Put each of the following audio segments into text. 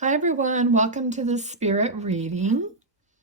Hi everyone, welcome to the spirit reading.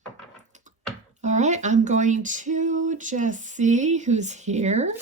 All right, I'm going to just see who's here.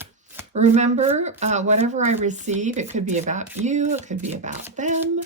Remember, whatever I receive, it could be about you, it could be about them.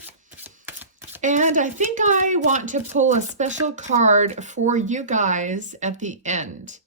And I think I want to pull a special card for you guys at the end.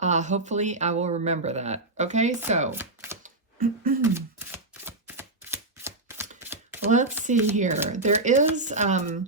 Hopefully I will remember that. Okay, so let's see here. There is a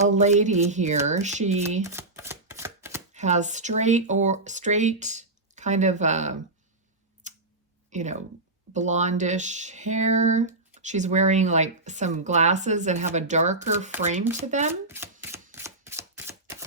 lady here. She has straight kind of blondish hair. She's wearing like some glasses that have a darker frame to them.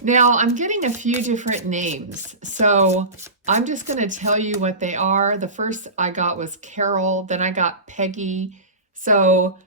Now I'm getting a few different names, so I'm just going to tell you what they are. The first I got was Carol, then I got Peggy. So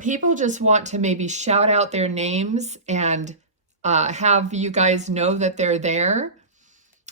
people just want to maybe shout out their names and have you guys know that they're there.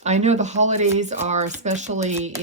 I know the holidays are especially,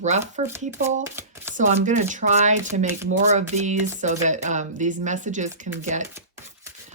rough for people. So I'm going to try to make more of these so that these messages can get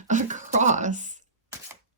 across.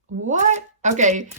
What? Okay.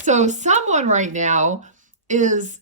So someone right now is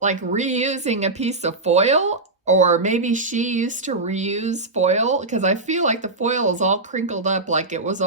like reusing a piece of foil, or maybe she used to reuse foil, because I feel like the foil is all crinkled up like it was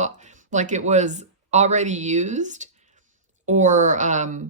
already used, or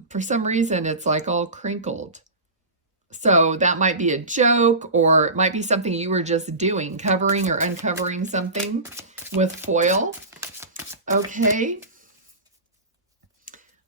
for some reason it's like all crinkled. So that might be a joke, or it might be something you were just doing, covering or uncovering something with foil. Okay.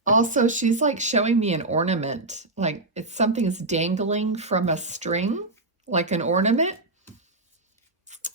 Also, she's like showing me an ornament, like it's something that's dangling from a string, like an ornament.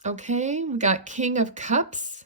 Okay, we got King of Cups.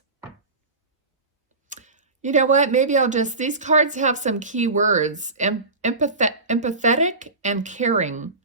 You know what? Maybe I'll just, these cards have some key words, empathetic and caring.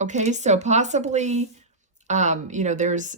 Okay, so possibly, there's,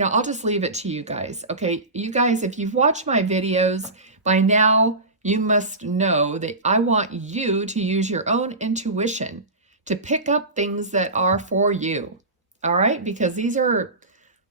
I'll just leave it to you guys. Okay, you guys, if you've watched my videos, by now you must know that I want you to use your own intuition to pick up things that are for you. All right, because these are,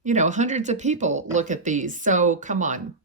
hundreds of people look at these, so come on.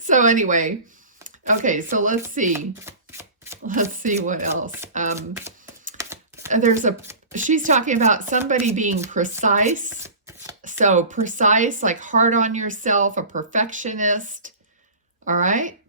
So anyway, okay, so let's see what else. She's talking about somebody being precise. So precise, like hard on yourself, a perfectionist. All right,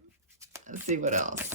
let's see what else.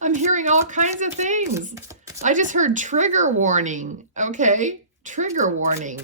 I'm hearing all kinds of things. I just heard trigger warning. Okay, trigger warning.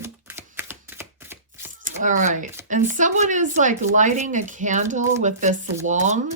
All right, and someone is like lighting a candle with this long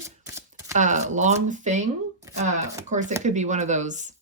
thing. Of course, it could be one of those.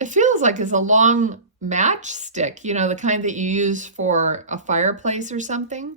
It feels like it's a long matchstick, the kind that you use for a fireplace or something,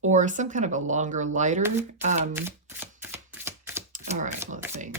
or some kind of a longer lighter. All right, let's see.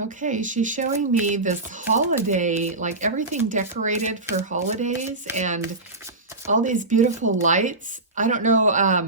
Okay, she's showing me this holiday, like everything decorated for holidays and all these beautiful lights. I don't know, I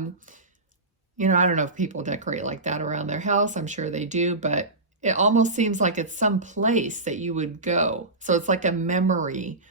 don't know if people decorate like that around their house. I'm sure they do, but it almost seems like it's some place that you would go. So it's like a memory,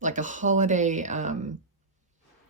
like a holiday,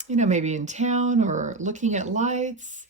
maybe in town or looking at lights.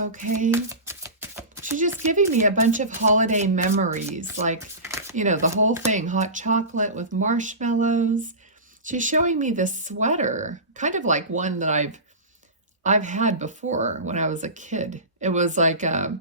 Okay. She's just giving me a bunch of holiday memories, like, the whole thing, hot chocolate with marshmallows. She's showing me this sweater, kind of like one that I've had before when I was a kid. It was like, that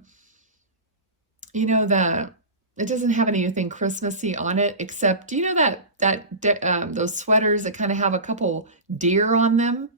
it doesn't have anything Christmassy on it, except, those sweaters that kind of have a couple deer on them.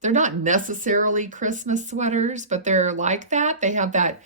They're not necessarily Christmas sweaters, but they're like that. They have that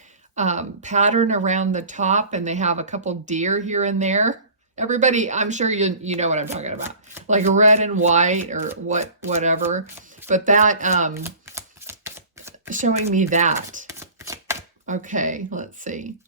pattern around the top, and they have a couple deer here and there. Everybody, I'm sure you know what I'm talking about, like red and white or whatever. But that showing me that. Okay, let's see.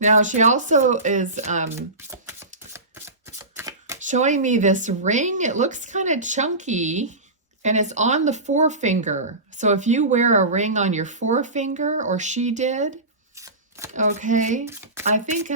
Now she also is showing me this ring. It looks kind of chunky, and it's on the forefinger. So if you wear a ring on your forefinger, or she did, Okay. I think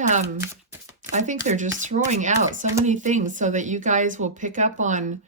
they're just throwing out so many things so that you guys will pick up on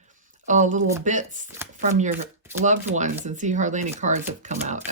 little bits from your loved ones and see hardly any cards have come out.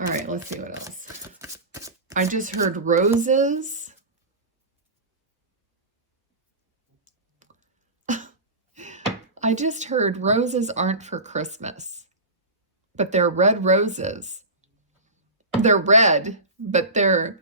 All right, let's see what else. I just heard roses. I just heard roses aren't for Christmas, but they're red roses. They're red, but they're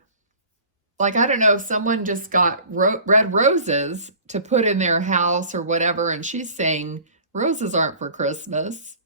like, I don't know if someone just got red roses to put in their house or whatever, and she's saying roses aren't for Christmas.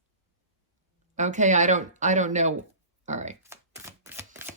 Okay, I don't know. All right.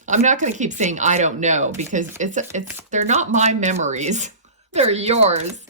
I'm not going to keep saying I don't know because they're not my memories. They're yours.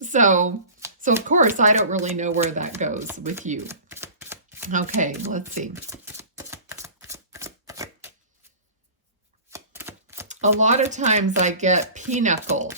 So of course I don't really know where that goes with you. Okay, let's see. A lot of times I get pinochle,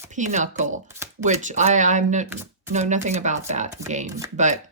which I know nothing about that game, but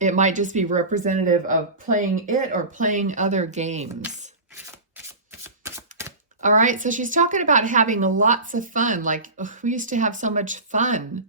it might just be representative of playing it or playing other games. All right, so she's talking about having lots of fun. Like, we used to have so much fun.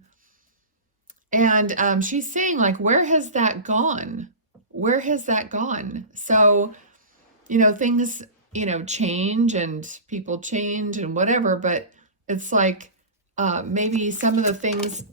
And she's saying, like, where has that gone? Where has that gone? So, things, change and people change and whatever, but it's like maybe some of the things,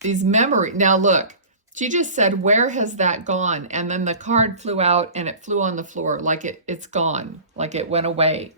these memories. Now, look, she just said, where has that gone? And then the card flew out and it flew on the floor like it's gone, like it went away.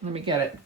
Let me get it.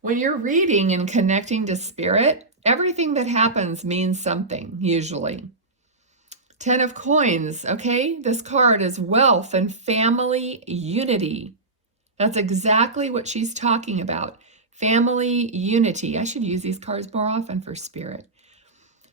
When you're reading and connecting to spirit, everything that happens means something, usually. 10 of coins, okay? This card is wealth and family unity. That's exactly what she's talking about. Family unity. I should use these cards more often for spirit.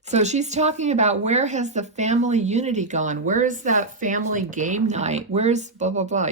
So she's talking about, where has the family unity gone? Where is that family game night? Where's blah, blah, blah,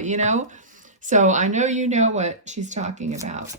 So I know you know what she's talking about.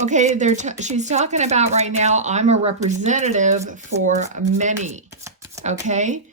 Okay, she's talking about right now, I'm a representative for many. Okay.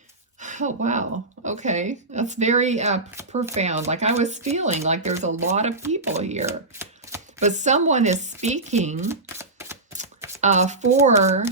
Oh, wow. Okay. That's very profound. Like, I was feeling like there's a lot of people here. But someone is speaking for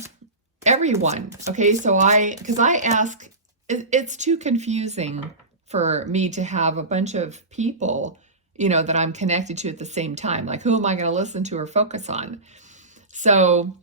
everyone. Okay, so because I ask, it's too confusing for me to have a bunch of people that I'm connected to at the same time. Like, who am I going to listen to or focus on? So,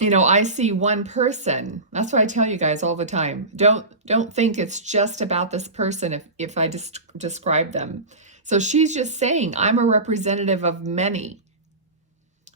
I see one person. That's what I tell you guys all the time. Don't think it's just about this person if I just describe them. So she's just saying, I'm a representative of many.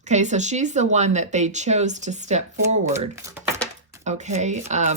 Okay, so she's the one that they chose to step forward. Okay, all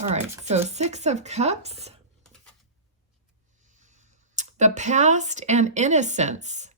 right, so 6 of Cups. The past and innocence.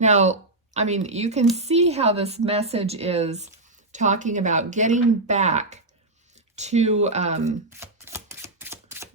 Now, I mean, you can see how this message is talking about getting back to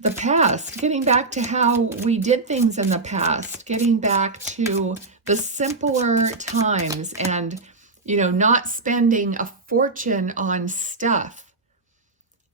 the past, getting back to how we did things in the past, getting back to the simpler times and, not spending a fortune on stuff.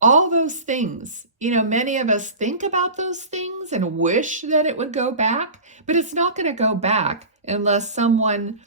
All those things, many of us think about those things and wish that it would go back, but it's not going to go back unless someone,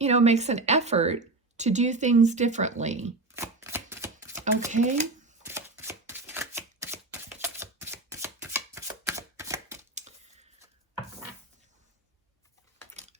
makes an effort to do things differently. Okay.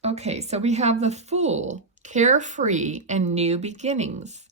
Okay, so we have the Fool, carefree and new beginnings.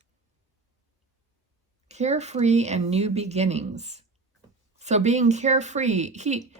Carefree and new beginnings. So being carefree,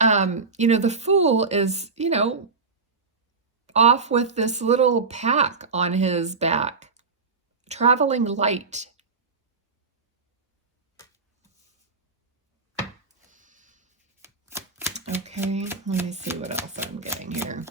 the Fool is, off with this little pack on his back, traveling light. Okay, let me see what else I'm getting here.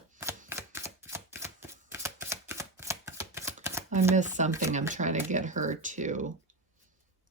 I missed something. I'm trying to get her to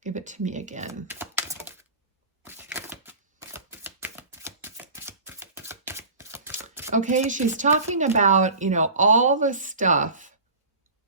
give it to me again. Okay, she's talking about, all the stuff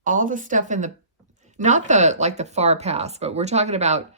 in the, not the, like the far past, but we're talking about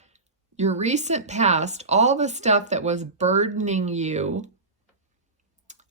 your recent past, all the stuff that was burdening you,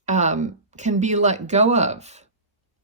can be let go of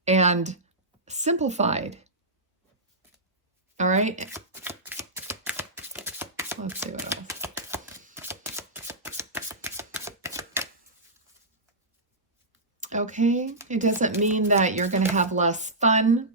and simplified. All right. Let's see what else. Okay. It doesn't mean that you're going to have less fun.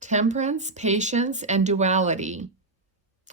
Temperance, patience, and duality.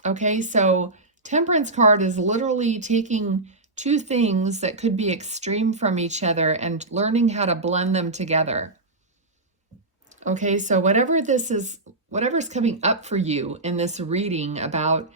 Okay, so Temperance card is literally taking two things that could be extreme from each other and learning how to blend them together. Okay, so whatever this is, whatever's coming up for you in this reading about,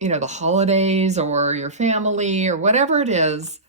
the holidays or your family or whatever it is,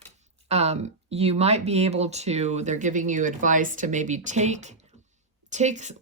you might be able to, they're giving you advice to maybe take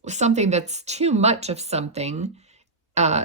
something that's too much of something,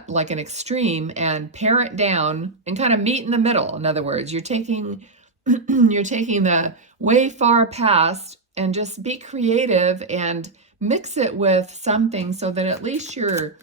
like an extreme, and pare it down and kind of meet in the middle. In other words, you're taking the way far past and just be creative and mix it with something so that at least you're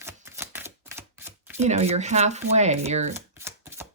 halfway, you're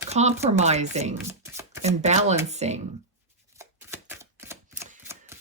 compromising and balancing.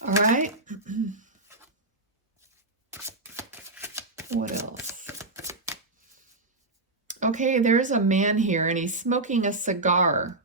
All right. What else? Okay, there's a man here and he's smoking a cigar.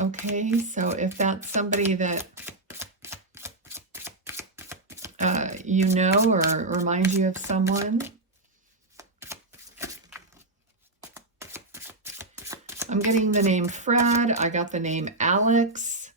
Okay, so if that's somebody that you know or reminds you of someone. I'm getting the name Fred. I got the name Alex.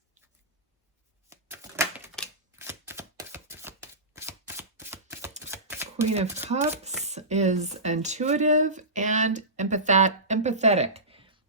Queen of Cups is intuitive and empathetic.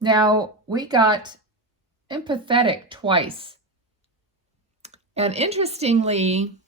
Now, we got empathetic twice. And interestingly,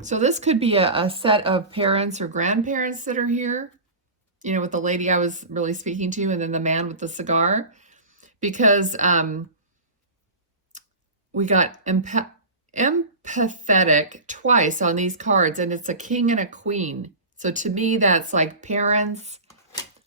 so this could be a set of parents or grandparents that are here, with the lady I was really speaking to and then the man with the cigar, because we got empathetic twice on these cards, and it's a king and a queen. So to me, that's like parents,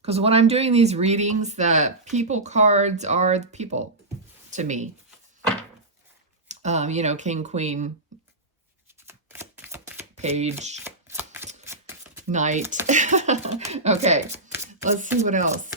because when I'm doing these readings, the people cards are the people to me. King, queen, page, knight. Okay, let's see what else.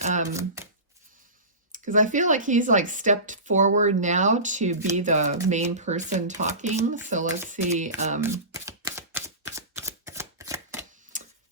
Because I feel like he's like stepped forward now to be the main person talking. So let's see.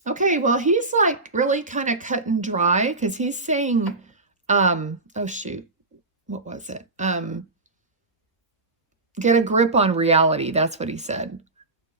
Okay, well, he's like really kind of cut and dry because he's saying, oh shoot, what was it? Get a grip on reality. That's what he said.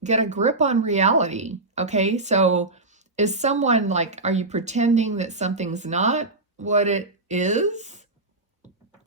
Get a grip on reality. Okay, so is someone like, are you pretending that something's not what it is?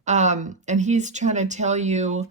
And he's trying to tell you,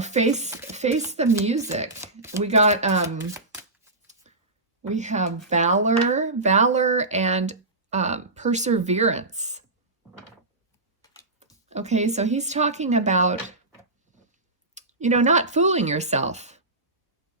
face the music. We got, we have valor and perseverance. Okay, so he's talking about, not fooling yourself.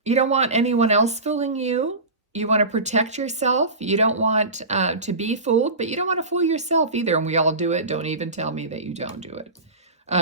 You don't want anyone else fooling you. You want to protect yourself. You don't want to be fooled, but you don't want to fool yourself either. And we all do it. Don't even tell me that you don't do it.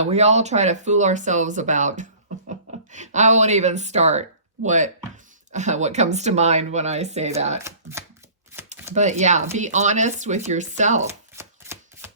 We all try to fool ourselves about, I won't even start what comes to mind when I say that. But yeah, be honest with yourself.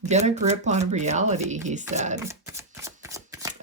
Get a grip on reality, he said.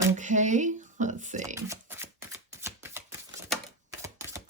Okay, let's see.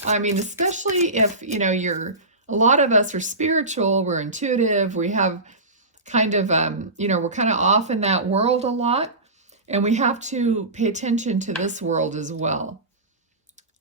I mean, especially if, a lot of us are spiritual, we're intuitive, we have kind of, we're kind of off in that world a lot, and we have to pay attention to this world as well.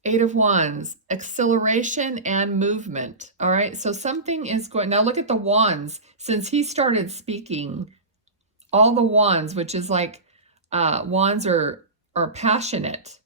8 of Wands, acceleration and movement. All right, so something is going, now look at the wands. Since he started speaking, all the wands, which is like, wands are passionate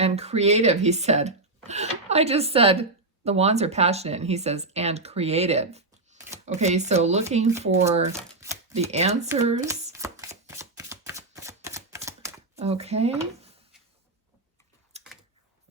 and creative, he said. I just said the wands are passionate, and he says, and creative. Okay, so looking for the answers. Okay.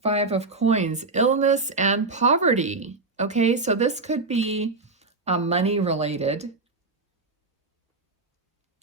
Five of Coins, illness and poverty. Okay, so this could be money related.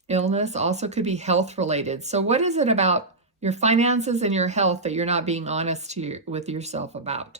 Illness also could be health related. So what is it about your finances and your health that you're not being honest with yourself about?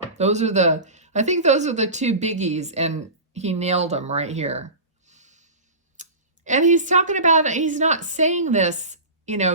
I think those are the two biggies, and he nailed them right here. And he's talking about, he's not saying this,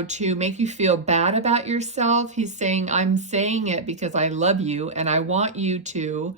to make you feel bad about yourself. He's saying, I'm saying it because I love you and I want you to,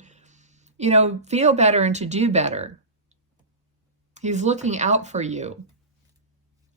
feel better and to do better. He's looking out for you.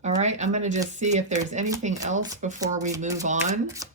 All right, I'm going to just see if there's anything else before we move on. Is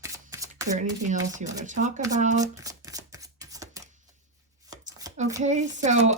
there anything else you want to talk about? Okay, so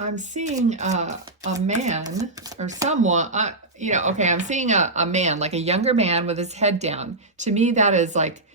I'm seeing a man or someone, okay, I'm seeing a man, like a younger man with his head down. To me, that is like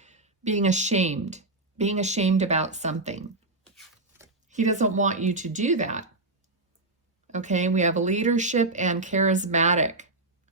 being ashamed about something. He doesn't want you to do that. Okay, we have leadership and charismatic.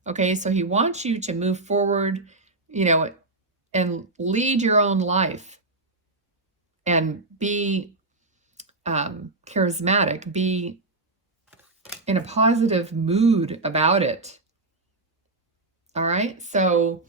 Okay, so he wants you to move forward, and lead your own life and be charismatic, be in a positive mood about it. All right, so,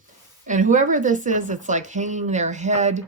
and whoever this is, it's like hanging their head,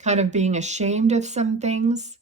kind of being ashamed of some things,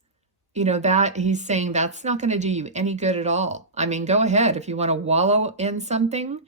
that he's saying that's not going to do you any good at all. I mean, go ahead. If you want to wallow in something,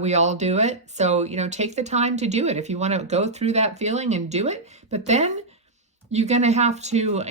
we all do it. So, take the time to do it. If you want to go through that feeling and do it, but then you're going to have to,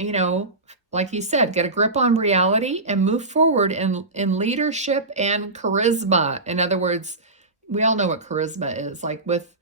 like he said, get a grip on reality and move forward in leadership and charisma. In other words, we all know what charisma is, like with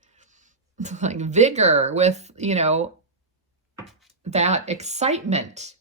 like vigor, with, that excitement,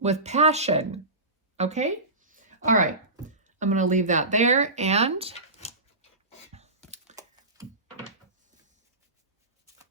with passion. Okay? All right. I'm going to leave that there, and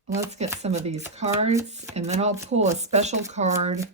let's get some of these cards, and then I'll pull a special card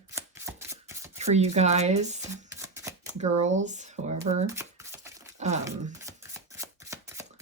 for you guys, girls, whoever.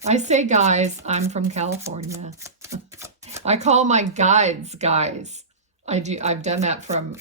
I say guys, I'm from California. I call my guides guys. I've done that from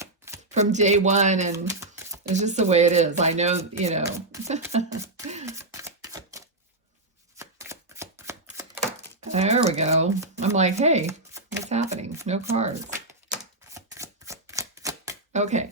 day one, and it's just the way it is. I know, There we go. I'm like, hey, what's happening? No cards. Okay.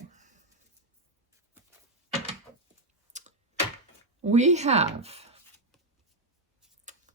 We have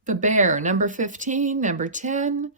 the bear, number 15, number 10,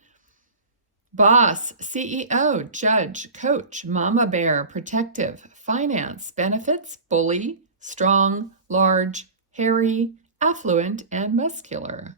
boss, CEO, judge, coach, mama bear, protective, finance, benefits, bully, strong, large, hairy, affluent, and muscular.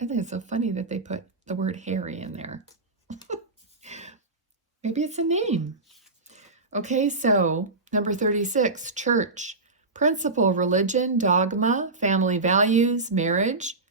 I think it's so funny that they put the word hairy in there. Maybe it's a name. Okay, so number 36, church, principle, religion, dogma, family values, marriage,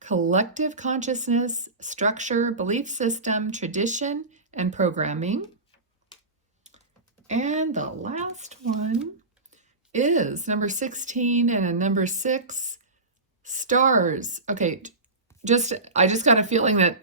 collective consciousness, structure, belief system, tradition, and programming. And the last one is number 16 and a number 6, stars. Okay, I just got a feeling that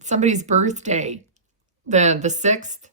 somebody's birthday, the 6th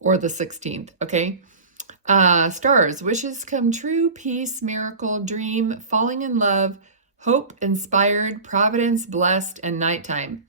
or the 16th, okay? Stars, wishes come true, peace, miracle, dream, falling in love, hope, inspired, providence, blessed, and nighttime.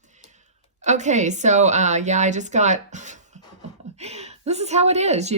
Okay, so yeah, I just got, this is how it is,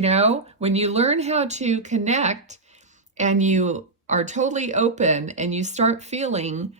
when you learn how to connect and you are totally open and you start feeling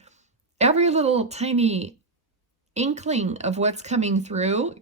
every little tiny inkling of what's coming through,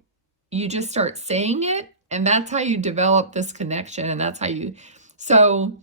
you just start saying it, and that's how you develop this connection, and that's how you, so,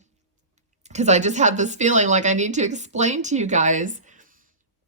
because I just had this feeling like I need to explain to you guys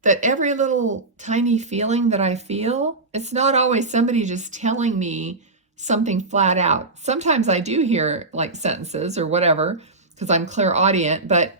that every little tiny feeling that I feel, it's not always somebody just telling me something flat out. Sometimes I do hear like sentences or whatever, because I'm clairaudient, but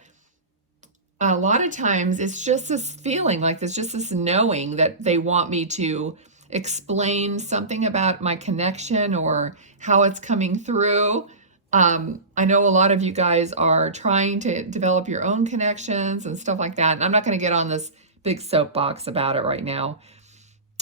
a lot of times it's just this feeling, like there's just this knowing that they want me to explain something about my connection or how it's coming through. I know a lot of you guys are trying to develop your own connections and stuff like that. And I'm not going to get on this big soapbox about it right now.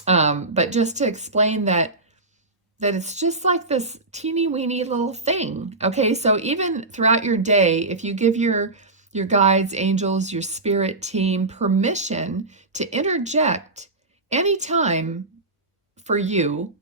But just to explain that it's just like this teeny weeny little thing. Okay, so even throughout your day, if you give your guides, angels, your spirit team permission to interject anytime for you,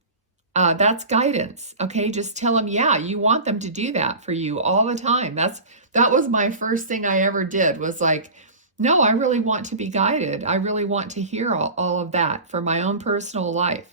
that's guidance. Okay, just tell them, yeah, you want them to do that for you all the time. That was my first thing I ever did, was like, no, I really want to be guided. I really want to hear all of that for my own personal life.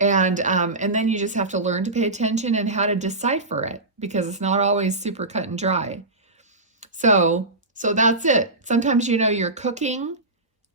And then you just have to learn to pay attention and how to decipher it, because it's not always super cut and dry. So that's it. Sometimes, you're cooking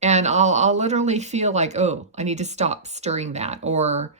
and I'll literally feel like, oh, I need to stop stirring that, or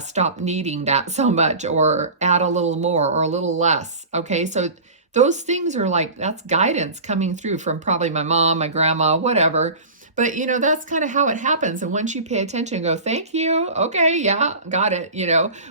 stop kneading that so much, or add a little more or a little less. Okay, so those things are like, that's guidance coming through from probably my mom, my grandma, whatever. But, that's kind of how it happens. And once you pay attention, go, thank you. Okay, yeah, got it,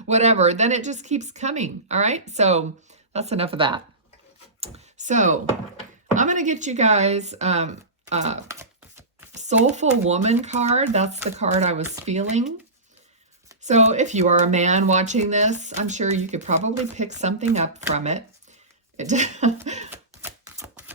whatever. Then it just keeps coming. All right, so that's enough of that. So I'm going to get you guys Soulful Woman card. That's the card I was feeling. So if you are a man watching this, I'm sure you could probably pick something up from it.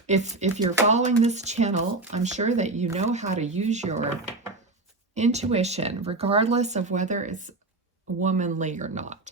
If you're following this channel, I'm sure that you know how to use your intuition, regardless of whether it's womanly or not.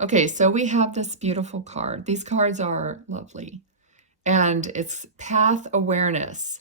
Okay, so we have this beautiful card. These cards are lovely. And it's path awareness.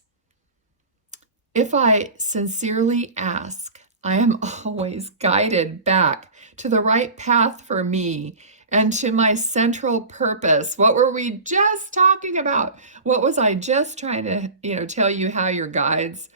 If I sincerely ask, I am always guided back to the right path for me and to my central purpose. What were we just talking about? What was I just trying to, tell you how your guides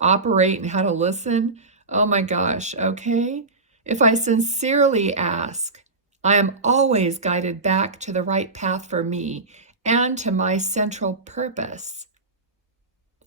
operate and how to listen? Oh my gosh, okay? If I sincerely ask, I am always guided back to the right path for me and to my central purpose.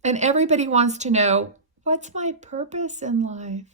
And everybody wants to know, what's my purpose in life?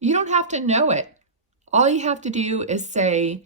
You don't have to know it. All you have to do is say,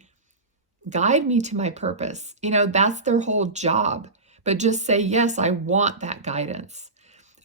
guide me to my purpose. That's their whole job. But just say, yes, I want that guidance.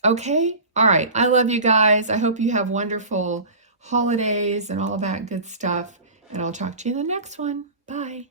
Okay? All right. I love you guys. I hope you have wonderful holidays and all that good stuff. And I'll talk to you in the next one. Bye.